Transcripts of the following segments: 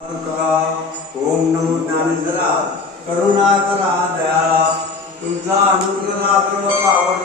ओम नमो ज्ञानेश्वरा करुणा करा दया तुमचा अनुग्रह आवड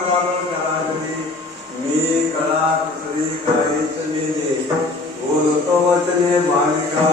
मी कळा कुसरी काहीच नेले बोलतो वचने भाविका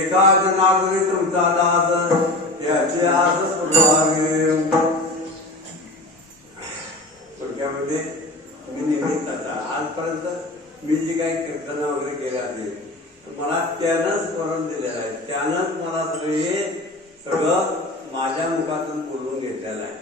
एका जनावरी तुमचा दास याचे आज पुरवावे. थोडक्यामध्ये मी निमित्ताचा आजपर्यंत मी जी काही कीर्तन वगैरे केल्या ते मला त्यानंच स्मरण दिलेलं आहे. त्यानंच मला सगळं माझ्या मुखातून बोलून घेतलेलं आहे.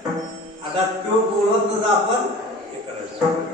आता तो बोलत नसं आपण हे करायचं.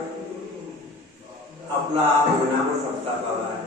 आपला महिनाभर सप्ताह आला आहे.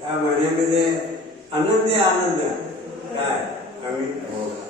त्या महिन्यामध्ये आनंद आनंद काय आम्ही भोगला.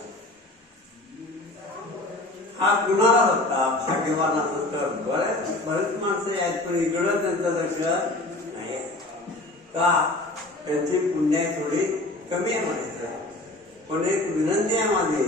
हा कुणाला सप्ताह सगळेवान असं तर बरेच माणसं आहेत पण इकडं त्यांचं लक्ष नाही का त्यांची पुण्याई थोडी कमी आहे म्हणायचं. पण एक विनंती आहे माझी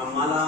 आम्हाला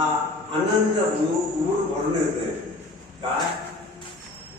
आनंद उमून भरून येतोय. काय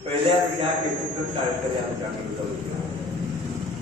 पहिल्यापेक्षा कितीतरी कार्यकरी आमच्याकडे जाऊ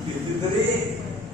कितीतरी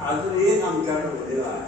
अजून एक आमच्याकडे उद्योग आहे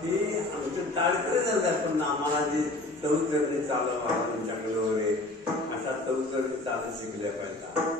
की आमचे टाळकरी जातात पण आम्हाला जी चौचरणी चालवा तुमच्याकडे वगैरे अशा चौचरणी चालू शिकल्या पाहिजे.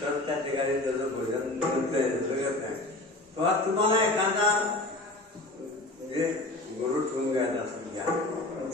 तर त्या ठिकाणी त्याचं भोजन मिळतंय जगत नाही. तेव्हा तुम्हाला एखादा म्हणजे गुरु ठेवून घ्यायचा असेल घ्या.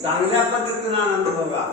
चांगल्या पद्धतीने आनंद बघा.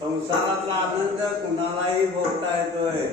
संसारातला आनंद कुणालाही भोगता येतोय.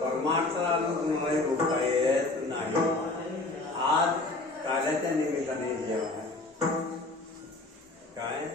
परमार्थाचा आनंद कुणालाही भोगता येत नाही. आज काल्याच्या निमित्ताने जेव्हा काय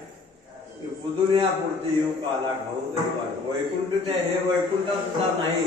पुजून यापुरती येऊ काला खाऊ तरी वाट वैकुंठ हे वैकुंठ सुद्धा नाही.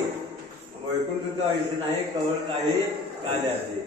वैकुंठ आयुष्य नाही कवळ काही काल्याचे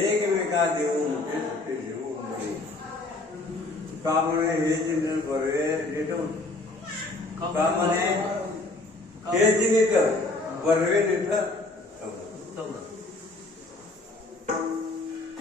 एकमेका देऊ म्हणजे सुटे देऊ म्हणजे का म्हणे हे चिंतन बरवे का म्हणे हे चिन्हित बरवे निठ.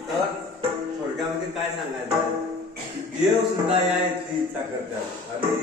तर थोडक्यामध्ये काय सांगायचं देव सुद्धा या इच्छा करतात. अरे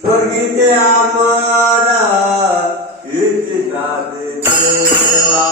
स्वर्गीचे आम्हाला इच्छिता देवा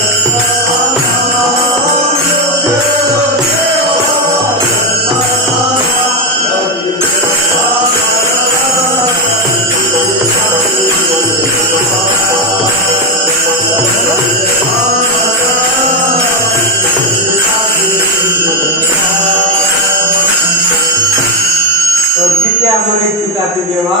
देवा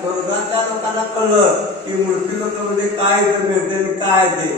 स्वर्गाच्या लोकांना कळलं की मूर्ती लोकांमध्ये काय मिळते आणि काय ते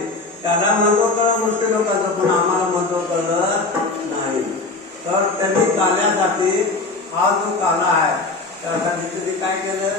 त्याला महत्व कळलं मोठे लोकांचं, पण आम्हाला महत्व कळलं नाही. तर त्यांनी काल्यासाठी हा जो काला आहे त्यासाठी त्यांनी काय केलं,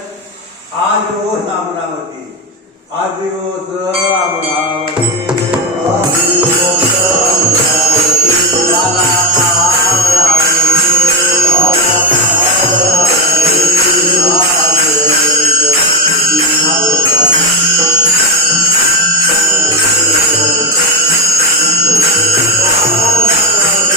आज ओस अमरावती, आज ओस अमरावती,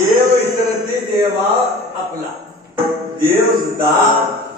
देव विसरते देवा आपला. देव सुद्धा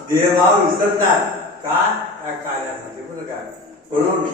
देवा विसरतात काय, त्या कार्यासाठी. बरं काय म्हणून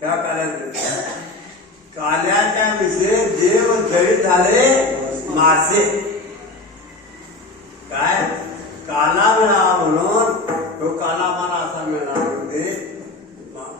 त्या कार्यासाठी काल्याच्या विषयी देव जळीत झाले मासे. काय काला मिळावा म्हणून तो काला मला असा मिळणार म्हणजे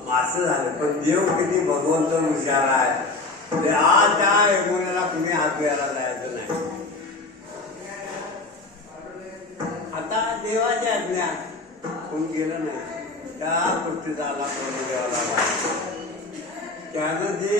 मासे झाले. पण देव किती भगवंत हुशार आहे, आज त्या यमुनेला कुणी हात द्यायला जायचं नाही. आता देवाच्या आज्ञा कोण गेलं नाही, त्या गोष्टीचा आला देवाला. त्यानं जे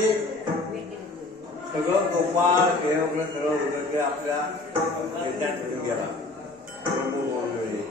सगळं गोपाळ हे वगैरे सगळं होतं ते आपल्या ह्याच्यात घेऊन गेला ब्रह्मभवनामध्ये.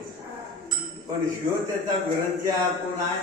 पण शिव त्याचा विरंच्या कोण आहे,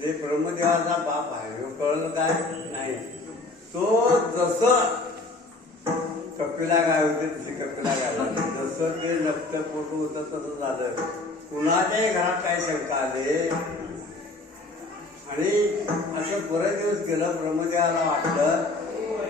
जे ब्रह्मदेवाचा बाप आहे, हे कळलं काय नाही. तो जसं कपिला गाय होते तशी कपिला गाय झाली, जसं ते रक्त पोटू होतं तसं झालं. कुणाच्याही घरात काय शंका आले आणि असं बरेच दिवस गेलं. ब्रह्मदेवाला वाटलं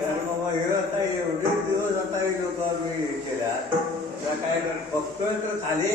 तर बाबा हे आता एवढे दिवस आता हे लोक मी हे केल्या त्या काय बघतोय तर खाली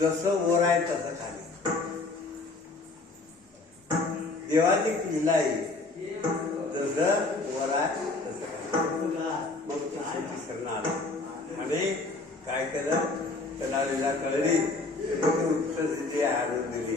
जसं वर आहे तसं खाली देवाची लीला आहे, जसं वर आहे तसं. मग तो शेती शरण आला आणि काय केलं, त्याला लीला कळली, उत्तर स्थिती आणून दिली.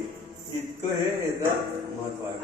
इतकं हे याचं महत्व आहे.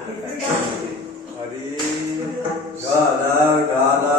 हरी झाला झाला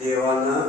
देवानं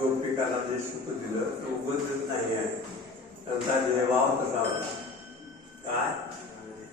गोपिकाला जे सुख दिलं ते उगतच नाही आहे, त्यांचा देवाव कसा होता काय.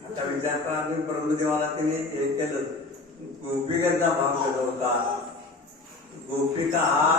आता विचार करा, आम्ही ब्रह्मदेवाला त्याने हे केलं, गोपिकांचा भाग कसा होता. गोपिका हा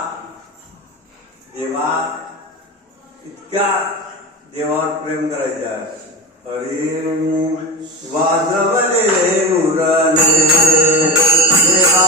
देवा इतक्या देवावर प्रेम करायचा. हरी वाजवले मुरले देवा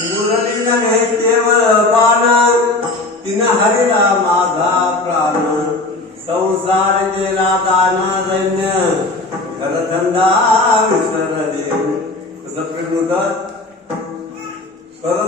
मुरलीला नाही केवळ बाण, तिनं हरिला माझा प्राण. संसार केला दान दैन्य, घरधंदा विसरले. कसं प्रेम होतं,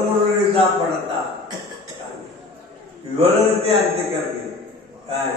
मुरलीचा पडता विवरण ते अंत्य करते काय,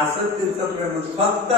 असं तिचं प्रेम. फक्त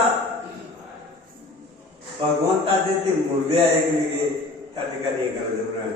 भगवंताचे ती मुरली आहे की त्या ठिकाणी हे करायचं.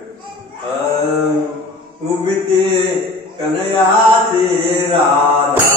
उभी ते कनयाची राधा,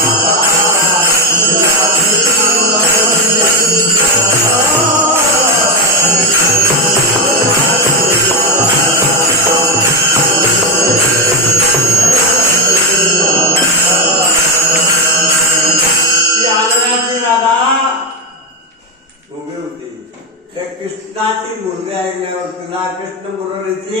कृष्णाची मुरली ऐकल्यावर तुला कृष्ण मुरलीची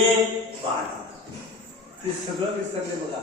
पाठ ती सगळं विसरले बघा.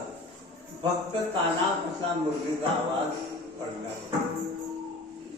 फक्त काना कसा मुरलीचा आवाज पडला.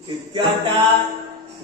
इतक्या त्या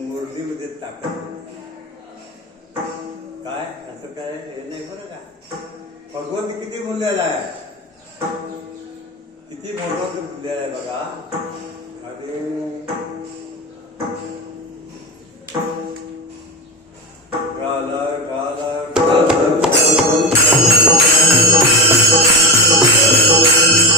मुरलीमध्ये ताकद काय असं काय हे नाही बरं का. भगवंत किती बोललेला आहे, किती भगवंत बोललेला आहे बघा. आणि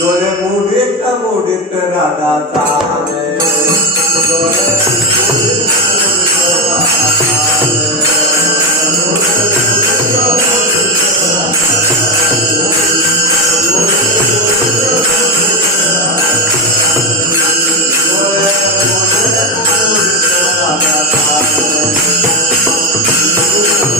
डोळे मोठीत मोठीत राधा चाले,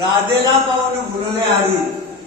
राधेला पाहून फुलले हरी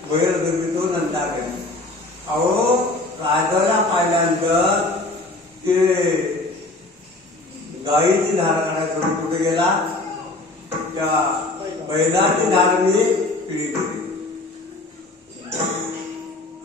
बैल तो नंतर गेली. अहो राधाला पाहिल्यानंतर ते गाईची धार काढायला कुठे गेला, त्या बैलाची धार मी पिढी केली.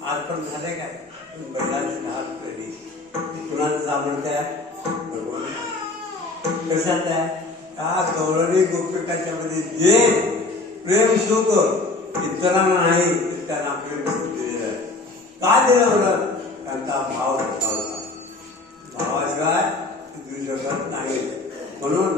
आज पण झाले काय बैलाची धार पिढी कुणाचं सामर्थ्य आहे, कशात आहे का गौरणी गोपिकाच्या मध्ये जे प्रेम सुख इतरांना नाही त्यांना प्रेम सुख दिलेलं आहे. का दिलं बरं, त्यांचा भाव होता होता. भावाशिवाय दुसरी जगत नाही. म्हणून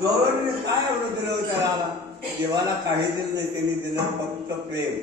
गौरवने काय एवढं दिलं होतं त्याला, देवाला काही दिलं नाही, त्यांनी दिलं फक्त प्रेम.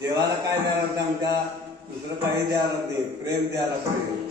देवाला काय द्यायला होतं आमच्या, दुसरं काही द्यायला नाही, प्रेम द्यायला प्रेम.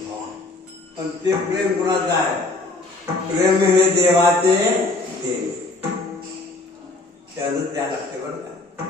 पण ते प्रेम कुणाचं आहे, प्रेम हे देवाचे देव, त्यानंच द्यायला लागते बरं का.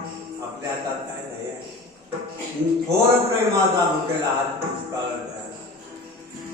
आपल्या हातात काय नाही आहे. थोर प्रेमाचा भुकेला हात पुष्काळ द्यायला.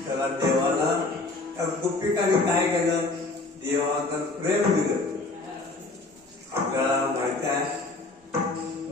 त्याला देवाला त्या गोपिकाने काय केलं, देवाचं प्रेम दिलं. आपल्याला माहिती आहे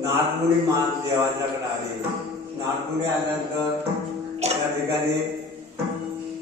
नाटमुनी मान देवाच्याकडे आली. नाटमुनी आल्यानंतर त्या ठिकाणी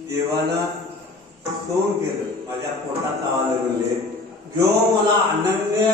देवानं स्तोन केलं, माझ्या पोटात आवाज म्हणले जो मला अनन्य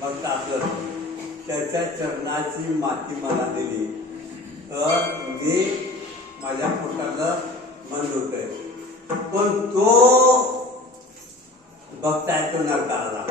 भक्त असलं त्याच्या चरणाची माती मला दिली तर मी माझ्या पोटाला मन होतंय. पण तो भक्त आहे तो नरकाला.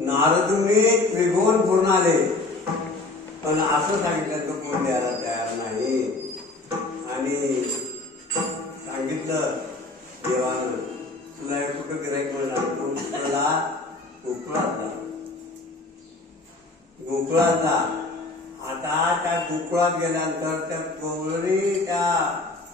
नारदुनी त्रिभुवन पूर्ण आले पण असं सांगितलं तो कोण द्यायला तयार नाही. आणि सांगितलं देवानं तुला हे कुठं गिराईक म्हणणार, तू तुला गोकुळात जा, गोकुळात जा. आता त्या गोकुळात गेल्यानंतर त्या गौरी त्या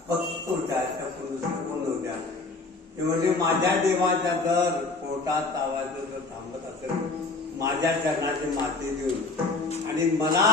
भक्त होत्या, त्या पुरुष कोण होत्या, ते म्हणजे माझ्या देवाच्या जर पोटात आवाज जर थांबत असेल माझ्या चरणाची माती देऊन आणि मला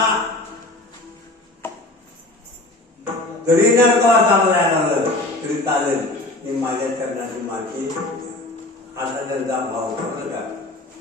जरी नरकाला चाललं तरी चालेल, मी माझ्या चरणाची माती असा त्यांचा भाव होता का.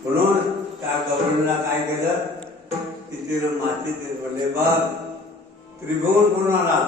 म्हणून त्या गौरीला काय केलं, तिथे माती म्हणले बघ त्रिभुवन पूर्ण आला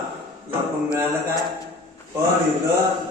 तुला पण मिळालं काय? पण इथं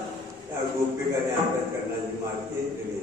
त्या गोपिकाने अभ्यास करण्याची माहिती दिली.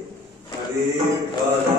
हरी कल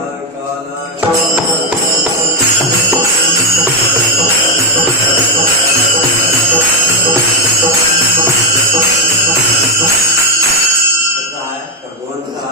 काय भगवंता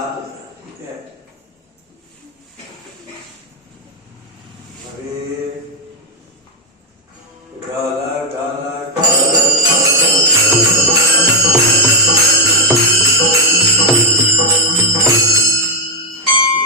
हरी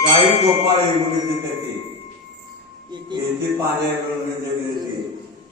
गाई गोपाळ एवढी त्याची येथे पाण्याकडून जगली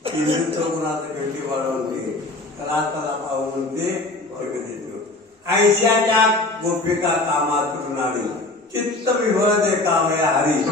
तीन चौकोनाचं भेटी वाढवते त्याला पाहून म्हणते जगत येतो. ऐशाच्या गोपिका कामातून आली चित्त विभळ दे कावळ्या हरी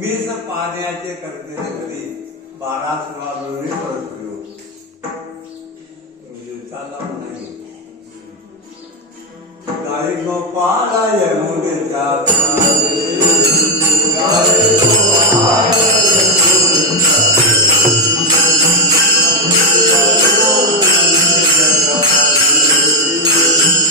मीच पाण्याचे करते घरी 12-16 मिळून परत येऊ चालला नाही. गाई गोपाळा यमुनेच्या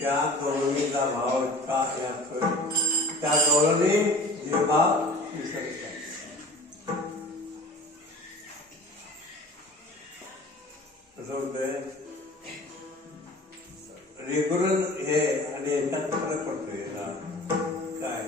त्या गौरवीचा भाव इतका त्या गौरवी हे भाव विसरत आहे. कसं होतंय रेग्युलर हे आणि याच्यात फरक पडतोय काय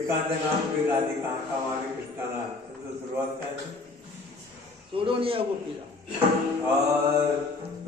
एखाद्याला तुम्ही राधिका हाका मागे कृष्णाला त्याची सुरुवात काय सोडून या गोपीला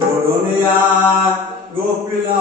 सोडून या गोपीला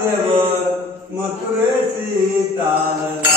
देव मथुरेशी चालला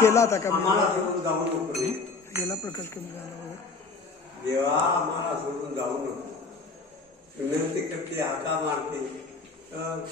केला होता का आम्हाला सोडून जाऊ नको रे. गेला प्रकाश कमी झाला वगैरे. देवा आम्हाला सोडून जाऊ नको. विनंती करते, हाका मारते. तर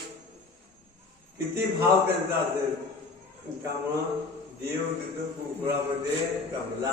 किती भाव त्यांचा असेल. त्यामुळं देव तिथं गोकुळामध्ये रमला.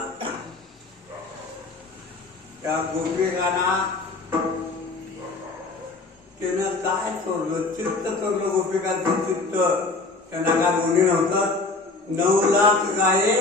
त्या गोपिकांना त्यानं काय चोरलं, चित्त चोरलं. गोपिकांचं चित्त त्यांना काय दोन्ही नव्हतं. 9 लाख गाये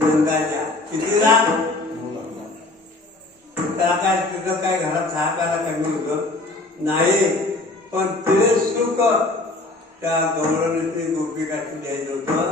नंदाच्या. किती लाख? त्याला काय तिथं काय घरात सहा कमी होतं नाही. पण ते सुख त्या गौरवने गोपिकाची द्यायचं होतं.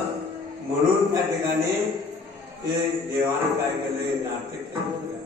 म्हणून त्या ठिकाणी ते देवाने काय केले, नाटक केलं.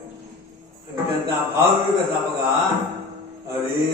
आणि त्यांचा भाव कसा बघा. हरे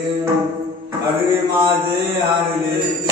हरे माझे हरले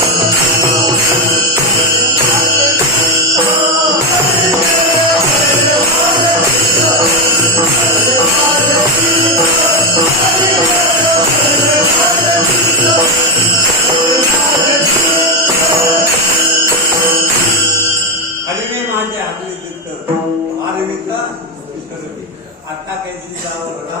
आता काही जावं बघा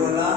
मला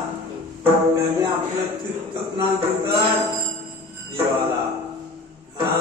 त्याने आपलं चित्त ज्ञान देतात देवाला. हा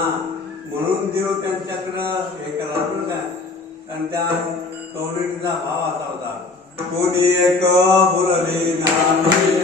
म्हणून देव त्यांच्याकडं हे करा बरं का. कारण त्या कवडीचा भाव असा होता, कोणी एक बोलले नाही,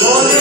कोणी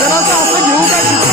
जरासं असं घेऊ का तिथे?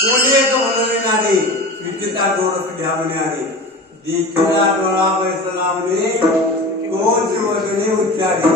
कोणी एक म्हणून नाही, विचिता डोळस घ्या म्हणे आणि देखीला डोळा बैसला म्हणे, कोण शिवजने उच्चारी,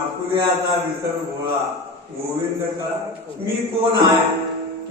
आपुल्याचा विसर भोळा गोविंद करा. मी कोण आहे,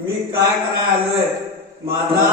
मी काय करायला आलोय, माझा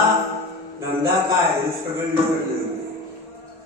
धंदा काय, हे सगळं विसरले होते.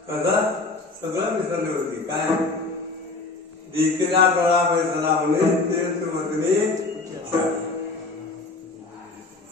कसं सगळं विसरले होते. काय देखीला डोळा बैसला म्हणे, ते शिवजने उच्चारी,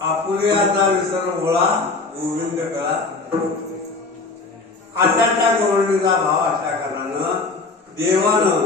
आपुल्याचा विसर भोळा गोविंद करा. अशा त्या गवळणीचा भाव अशा कारणानं देवानं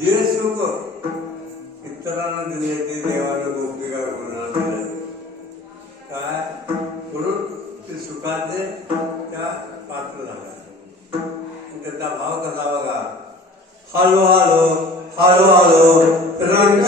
जे सुख इतरांना दिले ते देवानं गोपिका गुणांना दिलं. काय म्हणून ते सुखाचे त्या पात्र झाला. त्याचा भाव कसा बघा, हळू हळू हळू हळू रंग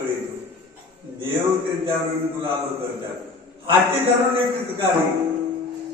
येतो, देव त्यांच्यावरून गुलाल करतात. हाती धरून एक पिचकारी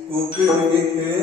कोपी म्हणजे खेळ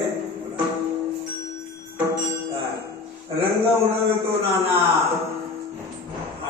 रंग उडवितो नाना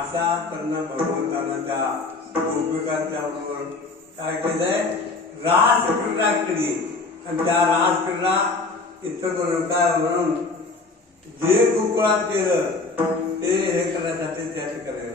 असा त्यांना भगवंतानं त्या गोपिकांच्या बरोबर काय केलंय, रास क्रीडा केली. आणि त्या रास क्रीडा इतर बरोबर काय म्हणून जे गोकुळात केलं ते हे करण्यासाठी त्या ठिकाणी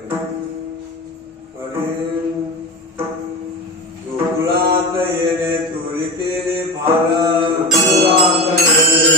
गोकुळात येणे चोरी केले फार, गोकुळात येणे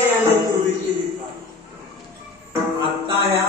ते याने चोरी केली फार. आता ह्या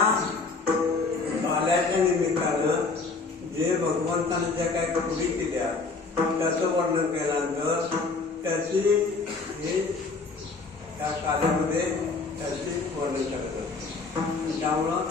बाल्याच्या निमित्तानं जे भगवंतानं ज्या काही चोरी केल्या त्याचं वर्णन केल्यानंतर त्याची हे त्या काल्यामध्ये त्याचे वर्णन करतात. त्यामुळं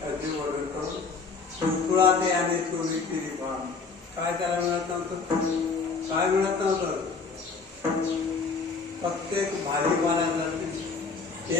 त्याचे वर्णन करून पुष्कळात याने चोरी केली फार. काय त्याला मिळत नव्हतं, काय मिळत नव्हतं. प्रत्येक भाजीपाल्यासाठी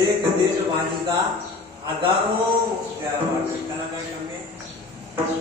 एक देश भाजीचा हजारो द्यावा त्याला काय कमी.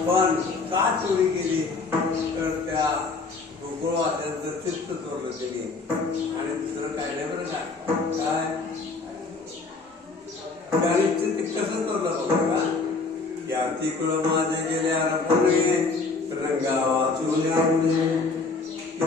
पण का चोरी केली तर त्या गोकुळवाद्यांचं चित्त चोरलं त्यांनी. आणि दुसरं काय नाही बरं काय त्याने चित्त कसं चोरलं बघा का. या तिकडं माझे गेले अरपणे रंगा वाचून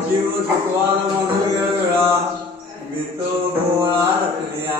जीव सुखवाला माझं वेळा मी तो गोळा रचल्या.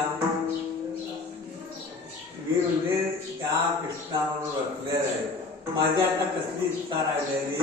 मी म्हणजे त्या कृष्णावरून रचलेला आहे. माझी आता कसली इच्छा राहिलेली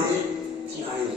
नाही.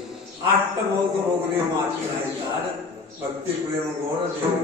अष्टभोग रोगणे माती नाही तर भक्ती प्रेम गोड देव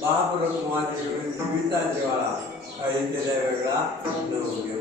बाप रघुमाची जीविता जिवाळा काही केल्या वेगळा न होते.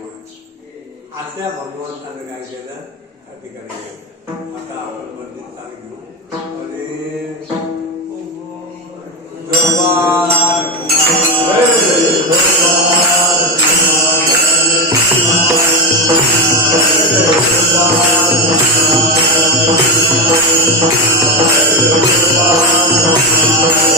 अशा भगवंतानं काय केलं त्या ठिकाणी. आता आपण मंदिर चालू घेऊ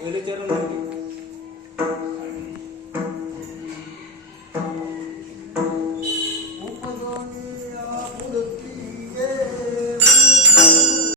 पहिले चरण